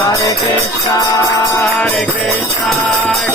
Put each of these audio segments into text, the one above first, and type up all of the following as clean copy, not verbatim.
Hare Krishna, Hare Krishna,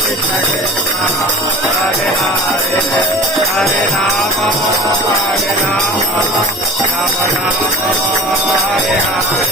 Krishna Krishna, Hare Hare, Hare Rama, Hare Rama, Rama Rama, Hare Hare.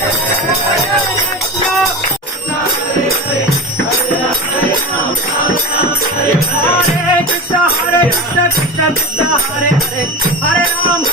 Hare Krishna, Krishna Krishna, Hare Hare, Hare Ram,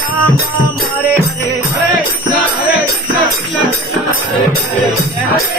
Ram Ram, Hare Hare. Hare Krishna, Krishna Krishna, Hare Hare, Hare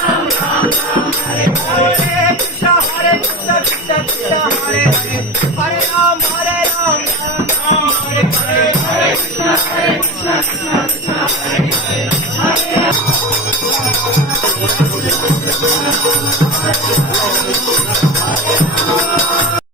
Ram, Ram Ram, Hare Hare. Krishna, Krishna Krishna, Hare Hare, Hare Ram, Ram Ram, Hare Hare. Hare Krishna, Krishna Krishna, Hare Hare, Hare Ram.